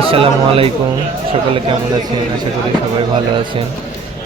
আসসালামু আলাইকুম, সকলে কেমন আছেন? আশা করি সবাই ভালো আছেন।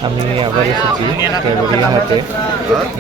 আমি আবার এসেছি তেবাড়িয়া হাটে,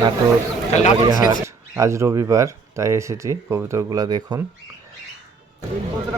নাটোর তেবাড়িয়া হাট। আজ রবিবার, তাই এসেছি। কবুতরগুলা দেখুন।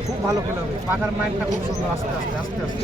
খুব ভালো খেলে হবে, পাখার মাইন্ডটা খুব সুন্দর। আস্তে আস্তে আস্তে আস্তে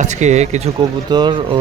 আজকে কিছু কবুতর ও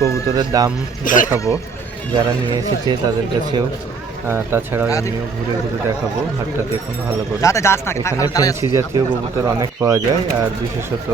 কবুতরের দাম দেখাবো, যারা নিয়ে এসেছে তাদের কাছেও। তাছাড়াও এমনিও ঘুরে ঘুরে দেখাবো। হাটটা দেখুন ভালো করে। এখানে ফেন্সি জাতীয় কবুতর অনেক পাওয়া যায়, আর বিশেষত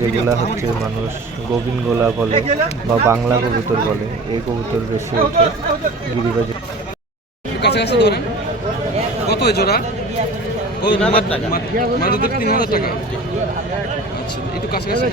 যেগুলা হচ্ছে মানুষ গোবিন গোলা বলে বা বাংলা কবুতর বলে, এই কবুতর বেশি ওঠে গিরিবাজে। কাছাকাছি ধরেন কত জোড়া? ও মাত্র 3,000 টাকা। আচ্ছা, একটু কাছাকাছি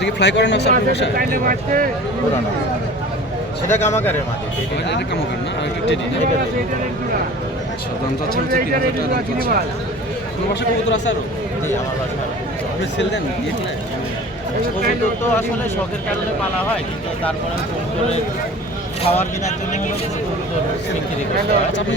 দেখি ফ্লাই করেন না স্যার? সেটা কামাকারের মাঝে, এটা কামাকার না, আর একটা টেডি না। আচ্ছা, দাম চাচ্ছেন হচ্ছে 3,000 টাকা দাম চাচ্ছেন। আপনার বাসা কবুতর আছে আরো? জি, আমার বাসা। আপনি সেল দেন দিয়ে খেলায়? কবুতর তো আসলে শখের কারণে পালা হয়, কিন্তু তারপরে কবুতরের খাওয়ার কেনার জন্য কবুতর বিক্রি করতে হয়। আচ্ছা, আপনার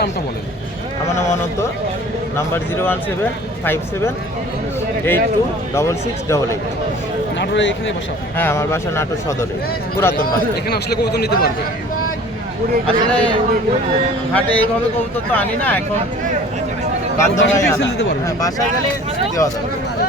নামটা বলেন। আমার নাম অনন্ত, নাম্বার 01757826688। নাটোরে এখানে বাসা? হ্যাঁ, আমার বাসা নাটোর সদরে, পুরাতন বাসা। এখানে আসলে কবুতর নিতে পারবে? আসলে হাটে এইভাবে কবুতর তো আনি না, এখন বাধ্য হয়ে বাসায় আনা। দিতে পারবে? হ্যাঁ, বাসায় গেলে দেওয়া যাবে।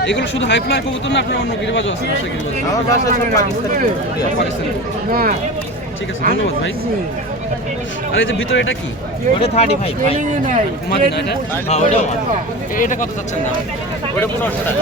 এগুলো শুধু হাই ফ্লাই কবুতর না, আপনার অন্য গিরিবাজও আছে? বাসায় গিরিবাজ আমার বাসায় সব পাকিস্তানি কবুতরই আছে। পাকিস্তানি। ঠিক আছে, ধন্যবাদ ভাই। আর এই যে ভিতরে এটা কি? ওটা 35 ভাই। মাদি না এটা? হ্যাঁ, ওটাও মাদি। এটা কত চাচ্ছেন দাম? ওটা 1500 টাকা।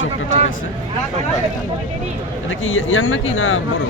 চোখটা ঠিক আছে। এটা কি ইয়াং নাকি না বড়?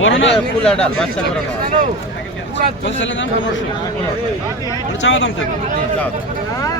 বড় না? ফুল অ্যাডাল্ট, বাচ্চা করানো। কত ছেলে দাম? 1500। ওটা চাওয়া দাম তো?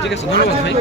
ঠিক আছে, ধন্যবাদ ভাই।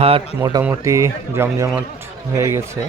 হাট মোটামুটি জমজমাট হয়ে গেছে,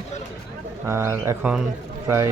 আর এখন প্রায়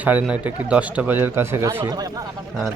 9:30 কি 10টা বাজার কাছাকাছি।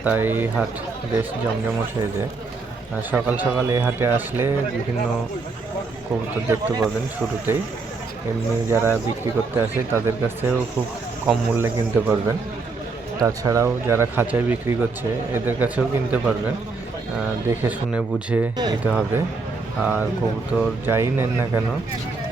তাই হাট বেশ জমজমাট হয়ে যায়। আর সকাল সকাল এই হাটে আসলে বিভিন্ন কবুতর দেখতে পাবেন শুরুতেই। এমনি যারা বিক্রি করতে আসে তাদের কাছেও খুব কম মূল্যে কিনতে পারবেন। তাছাড়াও যারা খাঁচায় বিক্রি করছে এদের কাছেও কিনতে পারবেন। দেখে শুনে বুঝে নিতে হবে। আর কবুতর যাই নেন না কেন,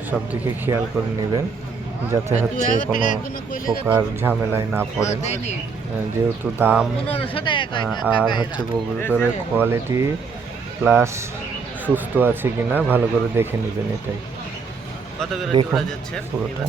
সব দিকে খেয়াল করে নেবেন, যাতে হচ্ছে কোনো প্রকার ঝামেলায় না পড়েন। যেহেতু দাম আর হচ্ছে কবুতরের কোয়ালিটি প্লাস সুস্থ আছে কিনা ভালো করে দেখে নেবেন, এটাই। দেখুন পুরোটা।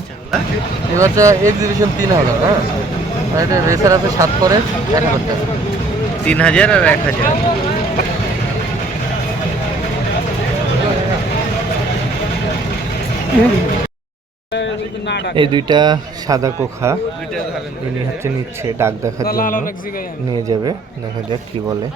এবার এক্সিবিশন 3,000, হ্যাঁ, আর এটা রেসার আছে 7 করে 1,000 টাকা। 3000 আর 1000। এই দুইটা সাদা কোখা, ইনি হচ্ছে নিচ্ছে ডাক দেখার জন্য, নিয়ে যাবে। দেখা যাক কি বলে।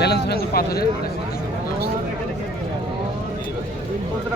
ব্যালেন্স পাথরে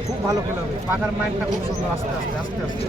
খুব ভালো খেলে হবে, পাখার মাইন্ডটা খুব সুন্দর। আস্তে আস্তে আস্তে আস্তে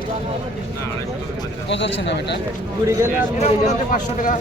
কত যাচ্ছে না এটা? 500 টাকা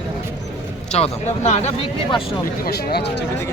চাওয়া দাম না, এটা বিক্রি 500 হবে। বিক্রি 500 টাকা। আচ্ছা, ঠিক আছে।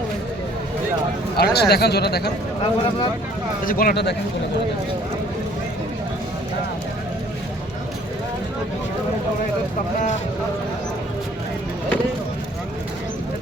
আর কিছু দেখান, জোড়া দেখান। তারপর আপনার এই যে গলাটা দেখেন, গলাটা দেখেন।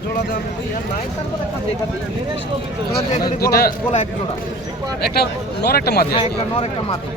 জোড়া দাম নাই, তারপর একটা দেখা দিই। দুটা গোলা এক জোড়া, একটা নর একটা মাদি। হ্যাঁ, একটা নর একটা মাদি।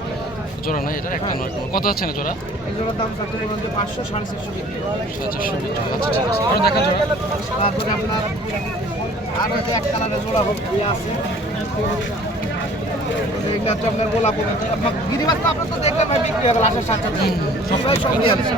জোড়া নাই, এটা একটা নর একটা মাদি। কত আছে না জোড়া? এই জোড়ার দাম চাচ্ছে 500, 450 বিক্রি। 450 বিক্রি। আচ্ছা, ঠিক আছে। আর দেখান জোড়া। তারপরে আপনার আরো যে এক কালারের জোড়া আছে, এগুলো হচ্ছে আপনার গোলাপ। আপনার গিরিবাজ তো আপনার তো দেখলেন ভাই, বিক্রি হবে লাশের সাথে। সবাই সব নিয়ে আসে।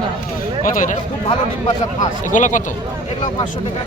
কত এটা? খুব ভালো ডিম বাচ্চা ফার্স্ট। এই গোলা কত? এগুলো 500 টাকা।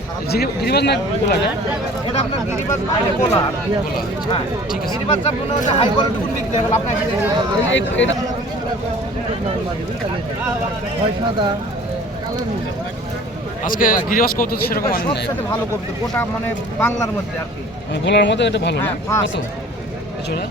গিরিবাজ না গোলাটা? এটা আপনার গিরিবাজ মানে গোলা। ঠিক আছে। গিরিবাজটা মনে হচ্ছে হাই কোয়ালিটি কোন বিক্রি হবে আপনার এটা আজকে গিরিবাজ কত সেরকম আনেন নাই? সবচেয়ে ভালো করতে গোটা মানে বাংলার মধ্যে আর কি। গোলার মধ্যে এটা ভালো না? হ্যাঁ, first। কত জোড়া?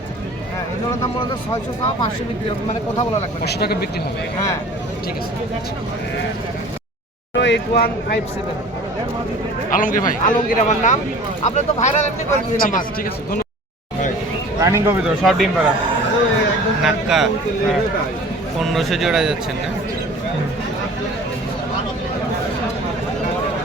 হ্যাঁ, এই জোড়ার দাম মনে হচ্ছে 600 টাকা, 500 বিক্রি হবে, মানে কথা বলা লাগবে না। 500 টাকা বিক্রি হবে। হ্যাঁ, ঠিক আছে। 8157। আলমগীর ভাই। আলমগীর আমার নাম। আপনি তো ভাইরাল এমনি করে দিয়েছেন ঠিক আমার। আছে, ঠিক আছে, ধন্যবাদ। রানিং কবি তো সব ডিম পাড়া নাক্কা 1500 জোড়া যাচ্ছেন না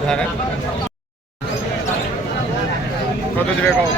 ধরেন কত দিবে কম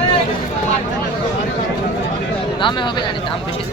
দামে হবে জানি, দাম বেশি।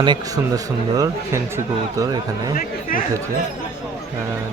অনেক সুন্দর সুন্দর ফেন্সি কবুতর এখানে উঠেছে,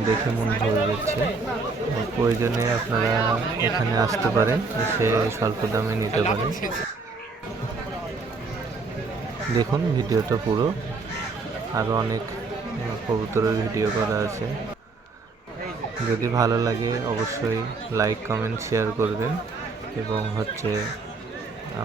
দেখে মন ভরে যাচ্ছে। প্রয়োজনে আপনারা এখানে আসতে পারেন, এসে স্বল্প দামে নিতে পারেন। দেখুন ভিডিওটা পুরো, আরও অনেক কবুতরের ভিডিও করা আছে। যদি ভালো লাগে অবশ্যই লাইক কমেন্ট শেয়ার করবেন এবং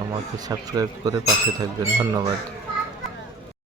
আমাকে সাবস্ক্রাইব করে পাশে থাকবেন। ধন্যবাদ।